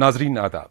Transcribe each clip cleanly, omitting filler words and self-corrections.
ناظرین آداب،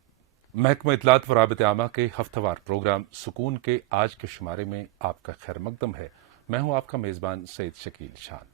محکمہ اطلاعات و رابطہ عامہ کے ہفتہ وار پروگرام سکون کے آج کے شمارے میں آپ کا خیر مقدم ہے۔ میں ہوں آپ کا میزبان سید شکیل شان۔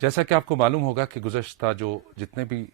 جیسا کہ آپ کو معلوم ہوگا کہ گزشتہ جتنے بھی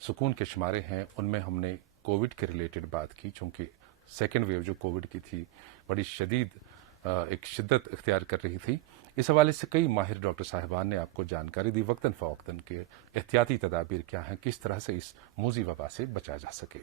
سکون کے شمارے ہیں ان میں ہم نے کووڈ کے ریلیٹڈ بات کی، چونکہ سیکنڈ ویو جو کووڈ کی تھی بڑی شدید ایک شدت اختیار کر رہی تھی۔ اس حوالے سے کئی ماہر ڈاکٹر صاحبان نے آپ کو جانکاری دی وقتاً فوقتاً کہ احتیاطی تدابیر کیا ہیں، کس طرح سے اس موذی وبا سے بچا جا سکے۔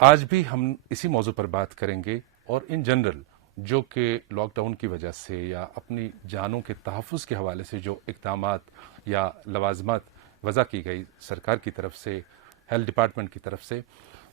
آج بھی ہم اسی موضوع پر بات کریں گے اور ان جنرل جو کہ لاک ڈاؤن کی وجہ سے یا اپنی جانوں کے تحفظ کے حوالے سے جو اقدامات یا لوازمات وضع کی گئی سرکار کی طرف سے، ہیلتھ ڈپارٹمنٹ کی طرف سے،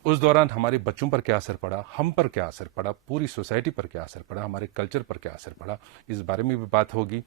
اس دوران ہمارے بچوں پر کیا اثر پڑا، ہم پر کیا اثر پڑا، پوری سوسائٹی پر کیا اثر پڑا، ہمارے کلچر پر کیا اثر پڑا، اس بارے میں بھی بات ہوگی۔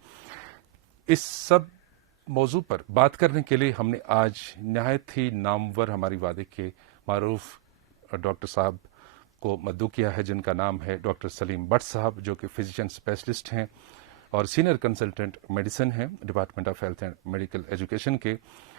اس سب موضوع پر بات کرنے کے لیے ہم نے آج نہایت ہی نامور ہماری وادی کے معروف ڈاکٹر صاحب کو مدعو کیا ہے، جن کا نام ہے ڈاکٹر سلیم بٹ صاحب، جو کہ فزیشین اسپیشلسٹ ہیں اور سینئر کنسلٹنٹ میڈیسن ہیں department of health and medical education کے۔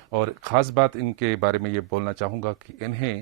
اور خاص بات ان کے بارے میں یہ بولنا چاہوں گا کہ انہیں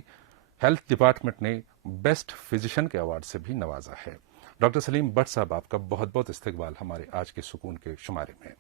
ہیلتھ ڈپارٹمنٹ نے بیسٹ فزیشین کے ایوارڈ سے بھی نوازا ہے۔ ڈاکٹر سلیم بٹ صاحب، آپ کا بہت بہت استقبال ہمارے آج کے سکون کے شمارے میں۔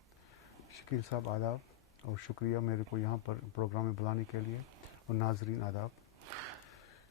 شکیل صاحب آداب اور شکریہ میرے کو یہاں پر پروگرام میں بلانے کے لیے، اور ناظرین آداب۔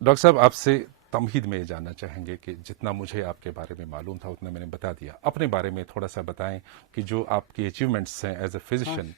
ڈاکٹر صاحب، آپ سے تمہید میں یہ جاننا چاہیں گے کہ جتنا مجھے آپ کے بارے میں معلوم تھا اتنا میں نے بتا دیا، اپنے بارے میں تھوڑا سا بتائیں کہ جو آپ کی اچیومنٹس ہیں ایز اے فزیشین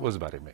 اس بارے میں۔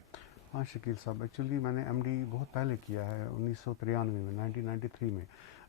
ہاں شکیل صاحب، ایکچولی میں نے ایم ڈی بہت پہلے کیا ہے، 1993 میں، 1993 میں،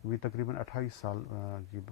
ابھی تقریباً 28 سال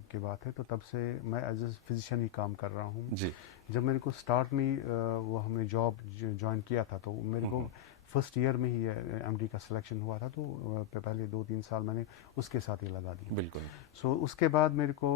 کی بات ہے، تو تب سے میں ایز اے فزیشین ہی کام کر رہا ہوں۔ جی، جب میرے کو سٹارٹ میں وہ ہم نے جاب جوائن کیا تھا تو میرے کو فرسٹ ایئر میں ہی ایم ڈی کا سلیکشن ہوا تھا، تو پہلے 2-3 سال میں نے اس کے ساتھ ہی لگا دی۔ بالکل۔ سو اس کے بعد میرے کو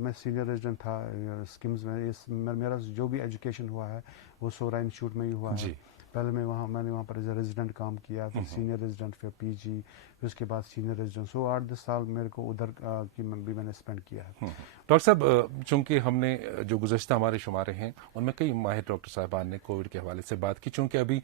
میں سینئر ریزیڈنٹ تھا اسکمز میں، میرا جو بھی ایجوکیشن ہوا ہے وہ سورا انسٹیٹیوٹ میں ہی ہوا ہے۔ جی، پہلے میں نے وہاں پر ایز اے ریزیڈنٹ کام کیا، پھر سینئر ریزیڈنٹ، پھر پی جی، پھر اس کے بعد سینئر ریزیڈنٹ۔ سو 8-10 سال میرے کو ادھر کی بھی میں نے اسپینڈ کیا ہے۔ ڈاکٹر صاحب، چونکہ ہم نے جو گزشتہ ہمارے شمارے ہیں ان میں کئی ماہر ڈاکٹر صاحبان نے کووڈ کے حوالے سے بات کی، چونکہ ابھی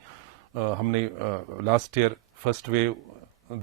ہم نے لاسٹ ایئر فرسٹ ویو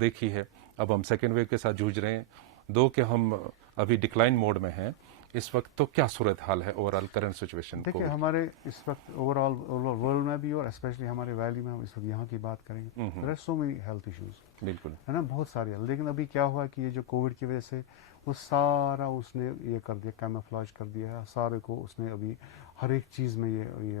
دیکھی ہے، اب ہم سیکنڈ ویو کے ساتھ جوجھ رہے ہیں، دو کہ ہم ابھی ڈکلائن موڈ میں ہیں اس وقت، تو کیا صورتحال ہے اوور آل کرنٹ سچویشن؟ دیکھیں، ہمارے اس وقت اوور آل ورلڈ میں بھی اور اسپیشلی ہمارے ویلی میں، ہم اس وقت یہاں کی بات کریں گے، there are so many health issues, بالکل ہے نا، بہت سارے۔ لیکن ابھی کیا ہوا کہ یہ جو کووڈ کی وجہ سے وہ سارا اس نے یہ کر دیا، کیموفلاج کر دیا ہے سارے کو، اس نے ابھی ہر ایک چیز میں یہ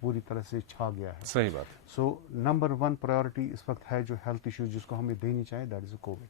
پوری طرح سے چھا گیا ہے۔ صحیح بات۔ سو نمبر 1 پرائیورٹی اس وقت ہے جو ہیلتھ ایشوز جس کو ہمیں دینی چاہیے، دیٹ از کووڈ۔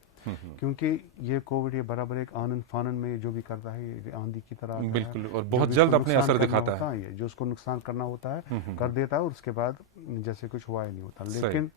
کیونکہ یہ کووڈ یہ برابر ایک آنن فانن میں جو بھی کرتا ہے، یہ آندھی کی طرح بالکل، اور بہت جلد اپنے اثر دکھاتا ہے۔ یہ جو اس کو نقصان کرنا ہوتا ہے کر دیتا ہے، اور اس کے بعد جیسے کچھ ہوا ہی نہیں ہوتا۔ لیکن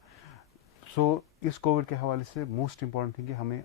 سو اس کووڈ کے حوالے سے موسٹ امپورٹنٹ تھنگ کہ ہمیں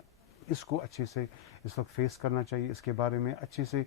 اس کو اچھے سے اس وقت فیس کرنا چاہیے، اس کے بارے میں اچھے سے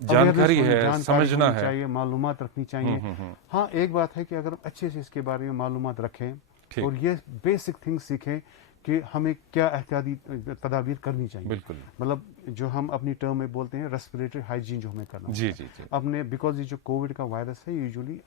جانکاری ہے، سمجھنا ہے، چاہیے، معلومات رکھنی چاہیے۔ ہاں، ایک بات ہے کہ اگر اچھے سے اس کے بارے میں معلومات رکھیں اور یہ بیسک تھنگ سیکھیں کہ ہمیں کیا احتیاطی تدابیر کرنی چاہیے، بالکل، مطلب جو ہم اپنی ٹرم میں بولتے ہیں ریسپریٹری ہائیجین جو ہمیں کرنا جی ہوتا ہے۔ جی جی، اپنے بیکاز یہ جو کووڈ کا وائرس ہے یوزلی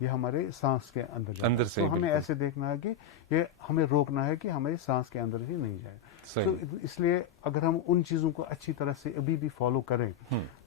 یہ ہمارے سانس کے اندر جاتا ہے، تو ہمیں ایسے دیکھنا ہے کہ یہ ہمیں روکنا ہے کہ ہمارے سانس کے اندر ہی نہیں جائے۔ تو اس لیے اگر ہم ان چیزوں کو اچھی طرح سے ابھی بھی فالو کریں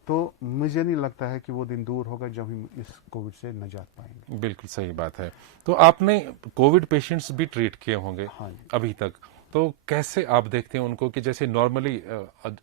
تو مجھے نہیں لگتا ہے کہ وہ دن دور ہوگا جب ہم اس کووڈ سے نجات پائیں گے۔ بالکل صحیح بات ہے۔ تو آپ نے کووڈ پیشنٹس بھی ٹریٹ کیے ہوں گے ابھی تک، تو کیسے آپ دیکھتے ہیں ان کو کہ جیسے نارملی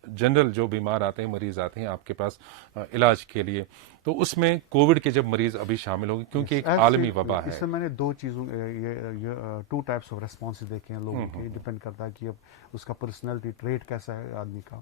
جنرل جو بیمار آتے ہیں، مریض آتے ہیں آپ کے پاس علاج کے لیے، تو اس میں کووڈ کے جب مریض ابھی شامل ہوں گے کیونکہ ایک عالمی وبا ہے؟ اس میں نے 2 چیزوں، یہ 2 ٹائپس آف ریسپانس دیکھے ہیں لوگوں کے، ڈپینڈ کرتا ہے کہ اب اس کا پرسنالٹی ٹریٹ کیسا ہے آدمی کا۔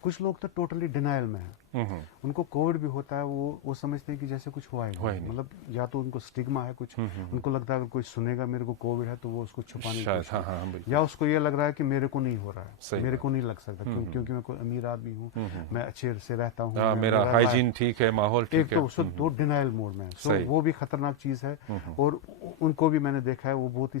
کچھ لوگ تو ٹوٹلی ڈینائل میں ہیں، ان کو کووڈ بھی ہوتا ہے، وہ سمجھتے ہیں کہ جیسے کچھ ہوا ہی نہیں، مطلب یا تو ان کو اسٹگما ہے کچھ، ان کو لگتا ہے اگر کوئی سنے گا میرے کو کووڈ ہے تو وہ اس کو چھپانے کی کوشش کرتا ہے، یا اس کو یہ لگ رہا ہے کہ میرے کو نہیں ہو رہا ہے، میرے کو نہیں لگ سکتا کیونکہ میں کوئی امیر آدمی ہوں، میں اچھے سے رہتا ہوں، میرا ہائیجین ٹھیک ہے، ماحول ٹھیک ہے، تو ڈینائل موڈ میں، سو وہ بھی خطرناک چیز ہے، اور ان کو بھی میں نے دیکھا ہے وہ بہت ہی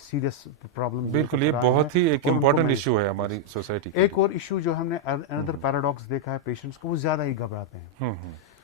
سیریس پرابلم۔ بالکل، یہ بہت ہی ایک امپورٹنٹ ایشو ہے ہماری سوسائٹی کا۔ ایک اور ایشو جو ہم نے اندر پیراڈاکس دیکھا ہے پیشنٹس کو، وہ زیادہ ہی گھبراتے ہیں،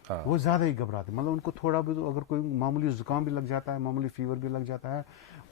وہ زیادہ ہی گھبراتے ہیں. مطلب ان کو تھوڑا بھی اگر کوئی معمولی زکام بھی لگ جاتا ہے, معمولی فیور بھی لگ جاتا ہے,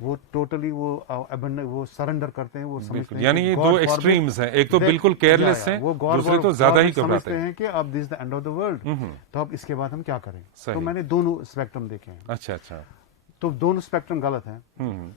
وہ ٹوٹلی وہ سرنڈر کرتے ہیں. وہ سمجھتے ہیں یعنی یہ دو ایکسٹریمز ہیں, ایک تو بالکل کیئرلیس ہیں, دوسرے تو زیادہ ہی گھبراتے ہیں کہ اب this is the end of the world, تو اب اس کے بعد ہم کیا کریں. تو میں نے دونوں اسپیکٹرم دیکھے ہیں. اچھا اچھا. تو دونوں اسپیکٹرم غلط ہیں.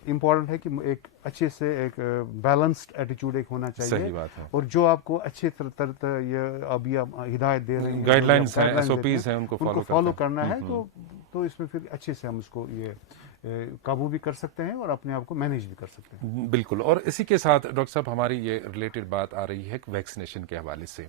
امپورٹنٹ ہے کہ ایک اچھے سے ایک بیلنسڈ ایٹیچیوڈ ایک ہونا چاہیے. صحیح بات ہے. اور جو آپ کو اچھے طرح یہ ابھی ہدایت دے رہے ہیں, گائیڈ لائنس ہیں, ایس او پیز ہیں, ان کو فالو کرنا ہے. تو اس میں پھر اچھے سے ہم اس کو یہ قابو بھی کر سکتے ہیں اور اپنے آپ کو مینیج بھی کر سکتے ہیں. بالکل. اور اسی کے ساتھ ڈاکٹر صاحب ہماری یہ ریلیٹڈ بات آ رہی ہے ویکسینیشن کے حوالے سے,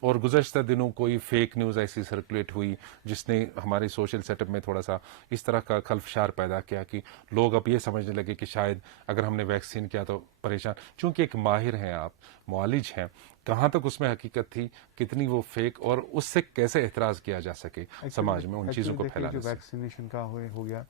اور گزشتہ دنوں کوئی فیک نیوز ایسی سرکولیٹ ہوئی جس نے ہمارے سوشل سیٹ اپ میں تھوڑا سا اس طرح کا خلفشار پیدا کیا کہ لوگ اب یہ سمجھنے لگے کہ شاید اگر ہم نے ویکسین کیا تو پریشان. چونکہ ایک ماہر ہیں آپ, معالج ہیں, کہاں تک اس میں حقیقت تھی, کتنی وہ فیک, اور اس سے کیسے احتراز کیا جا سکے سماج میں ان چیزوں کو پھیلانے سے. جو ویکسینیشن کا ہو گیا,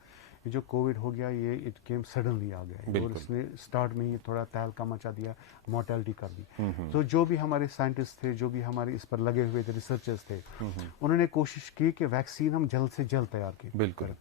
یہ جو کووڈ ہو گیا, یہ اٹ کیم سڈنلی آ گیا, اور اس نے اسٹارٹ میں ہی تھوڑا تہلکہ مچا دیا, مورٹیلٹی کر دی. تو جو بھی ہمارے سائنٹسٹ تھے, جو بھی ہمارے اس پر لگے ہوئے تھے, ریسرچرز تھے, انہوں نے کوشش کی کہ ویکسین ہم جلد سے جلد تیار کی. بالکل.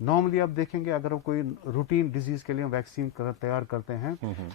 نارملی آپ دیکھیں گے اگر کوئی روٹین ڈیزیز کے لیے ویکسین تیار کرتے ہیں,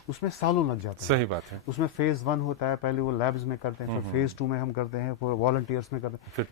اس میں سالوں لگ جاتے ہیں. صحیح بات ہے. اس میں فیز 1 ہوتا ہے, پہلے وہ لیبز میں کرتے ہیں, پھر فیز 2 میں ہم کرتے ہیں, پھر والنٹیئرس میں کرتے ہیں, پھر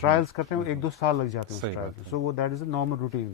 ٹرائلز کرتے ہیں, 1-2 سال لگ جاتے ہیں اس ٹرائل میں. سو وہ that is a normal routine.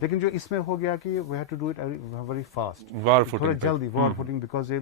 لیکن جو اس میں ہو گیا کہ we have to do it very fast, تھوڑا جلدی, وار فوٹنگ, بیکاز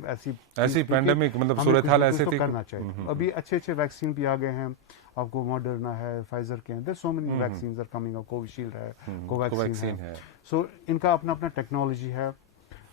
ایسی پینڈیمک مطلب صورتحال ایسے تھی کرنا چاہیے. ابھی اچھے اچھے ویکسین بھی آ گئے ہیں, آپ کو ماڈرنا ہے, فائزر کے ہیں, there so many vaccines are coming, Covishield ہے, کوویکسین ہے. سو ان کا اپنا اپنا ٹیکنالوجی ہے.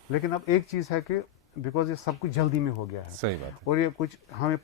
لیکن اب ایک چیز ہے کہ بیکاز یہ سب کچھ جلدی میں ہو گیا ہے. صحیح بات. اور یہ کچھ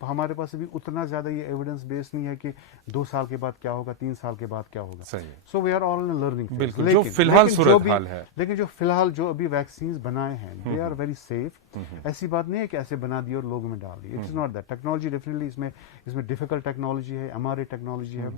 ہمارے پاس ابھی اتنا زیادہ یہ ایویڈنس بیس نہیں ہے کہ 2 سال کے بعد کیا ہوگا, 3 سال کے بعد کیا ہوگا. So we are all in learning. بالکل. جو فی الحال صورتحال ہے, لیکن جو فی الحال جو ابھی ویکسینز بنائے ہیں, دے آر ویری سیف. ایسی بات نہیں ہے کہ ایسے بنا دی اور لوگوں میں ڈال دی. It is not that. Technology definitely اس میں ڈیفیکلٹ ٹیکنالوجی ہے, ہماری ٹیکنالوجی ہے,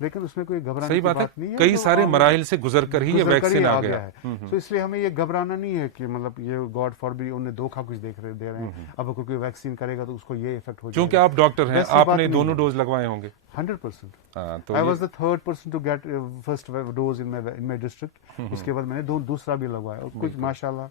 لیکن اس میں کوئی گھبرانے کی بات نہیں ہے. کئی سارے مراحل سے گزر کر ہی یہ ویکسین آ گیا ہے. تو اس لیے ہمیں یہ گھبرانا نہیں ہے کہ مطلب یہ گاڈ فار بھی انہیں دھوکہ کچھ دے رہے ہیں, اب اگر کوئی ویکسین کرے گا تو اس کو یہ افیکٹ ہو جائے گا. چونکہ آپ ڈاکٹر ہیں, آپ نے دونوں ڈوز لگوائے ہوں گے. 100%. I was the third person to get first dose in my district. اس کے بعد میں نے دوسرا بھی لگوایا, اور کچھ ماشاءاللہ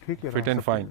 ٹھیک ہے, فٹ اینڈ فائن.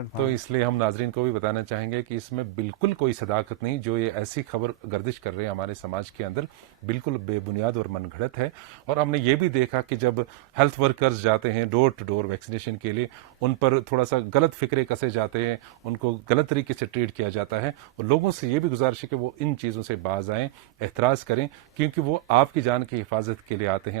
تو اس لیے ہم ناظرین کو بھی بتانا چاہیں گے کہ اس میں بالکل کوئی صداقت نہیں. جو یہ ایسی خبر گردش کر رہے ہیں ہمارے سماج کے اندر, بالکل بے بنیاد اور من گھڑت ہے. اور ہم نے یہ بھی دیکھا کہ جب ہیلتھ ورکرز جاتے ہیں ڈور ٹو ڈور ویکسینیشن کے لیے, ان پر تھوڑا سا غلط فکرے کسے جاتے ہیں, ان کو غلط طریقے سے ٹریٹ کیا جاتا ہے. اور لوگوں سے یہ بھی گزارش ہے کہ وہ ان چیزوں سے باز آئیں, احتراز کریں, کیونکہ وہ آپ کی جان کی حفاظت کے لیے آتے ہیں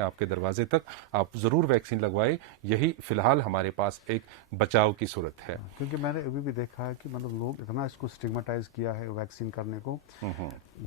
آپ کے دروازے تک. آپ ضرور ویکسین لگوائیں, یہی فی الحال ہمارے پاس ایک بچاؤ کی صورت ہے. کیونکہ میں نے ابھی بھی دیکھا ہے کہ مطلب لوگ اتنا اس کو اسٹگماٹائز کیا ہے ویکسین کرنے کو,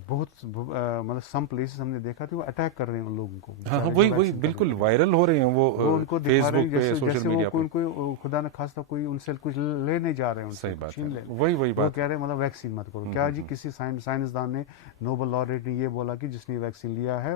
بہت مطلب سم پلیسز ہم نے دیکھا تھا وہ اٹیک کر رہے ہیں ان لوگوں کو. وہی بالکل وائرل ہو رہے ہیں وہ ان کو فیس بک پہ, سوشل میڈیا پہ. کوئی خدا نہ خواستہ کوئی ان سے کچھ لینے جا رہے ہیں, صحیح بات ہے, وہی بات کہہ رہے ہیں مطلب ویکسین مت کرو. کیا جی کسی سائنسدان نے, نوبل لاریٹ نے یہ بولا کہ جس نے ویکسین لیا ہے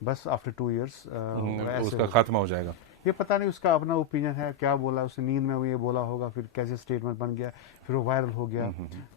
بس آفٹر 2 ایئرس اس کا خاتمہ ہو جائے گا. یہ پتہ نہیں اس کا اپنا اوپینین ہے, کیا بولا اس نے, نیند میں وہ یہ بولا ہوگا, پھر کیسے اسٹیٹمنٹ بن گیا, پھر وہ وائرل ہو گیا.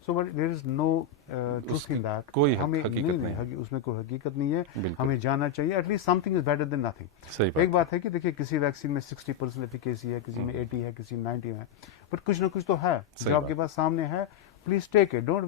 So but there is no truth in that. کوئی ہمیں حقیقت نہیں, اس میں کوئی حقیقت نہیں ہے. ہمیں جاننا چاہیے at least something is better than nothing. ایک بات ہے کہ دیکھیے کسی ویکسین میں 60% ایفیکیسی ہے, کسی میں 80 ہے, کسی میں 90 ہے, بٹ کچھ نہ کچھ تو ہے جو آپ کے پاس سامنے ہے. Please take it, don't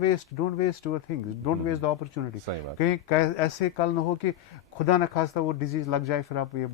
waste your things, don't waste the opportunity. کہیں ایسے کل نہ ہو کہ خدا نہ خواستہ وہ ڈیزیز لگ جائے, پھر آپ یہ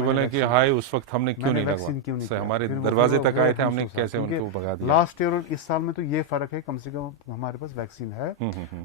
بولیں کہ ہائے اس وقت ہم نے کیوں نہیں لگوایا, ہمارے دروازے تک آئے تھے, ہم نے کیسے ان کو بھگا دیا. لاسٹ ایئر اور اس سال میں تو یہ فرق ہے, کم سے کم ہمارے پاس ویکسین ہے,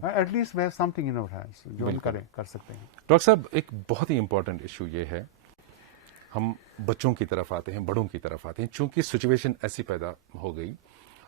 at least we have something in our hands جو ہم کر سکتے ہیں. ڈاکٹر صاحب ایک بہت ہی امپورٹنٹ ایشو یہ ہے, ہم بچوں کی طرف آتے ہیں, بڑوں کی طرف آتے ہیں. چونکہ سچویشن ایسی پیدا ہو گئی,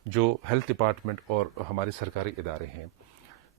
جو ہیلتھ ڈپارٹمنٹ اور ہمارے سرکاری ادارے ہیں,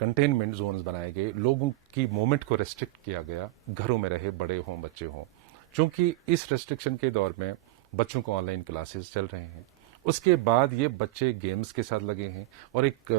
کنٹینمنٹ زونز بنائے گئے, لوگوں کی موومنٹ کو ریسٹرکٹ کیا گیا, گھروں میں رہے, بڑے ہوں بچے ہوں. چونکہ اس ریسٹرکشن کے دور میں بچوں کو آن لائن کلاسز چل رہے ہیں, اس کے بعد یہ بچے گیمز کے ساتھ لگے ہیں اور ایک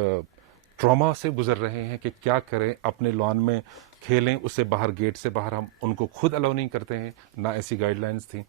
ٹراما سے گزر رہے ہیں کہ کیا کریں, اپنے لان میں کھیلیں, اس سے باہر گیٹ سے باہر ہم ان کو خود الاؤ نہیں کرتے ہیں, نہ ایسی گائیڈ لائنز تھیں.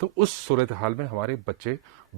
تو اس صورتحال میں ہمارے بچے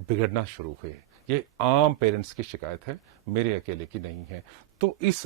بگڑنا شروع ہوئے. یہ عام پیرنٹس کی شکایت ہے, میرے اکیلے کی نہیں ہے. تو اس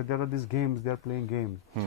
there are these games, they are playing games.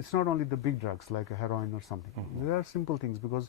it's not only the big drugs like heroin or something. There are simple things because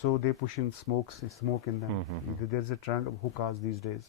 So they push in smoke in them. There's a trend of hookahs these days.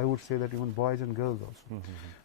I would say that even boys and girls also.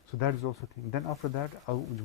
So that is also thing. Then after that,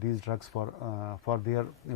these drugs for their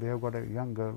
they have got a young girl,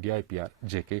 @DIPR-JK.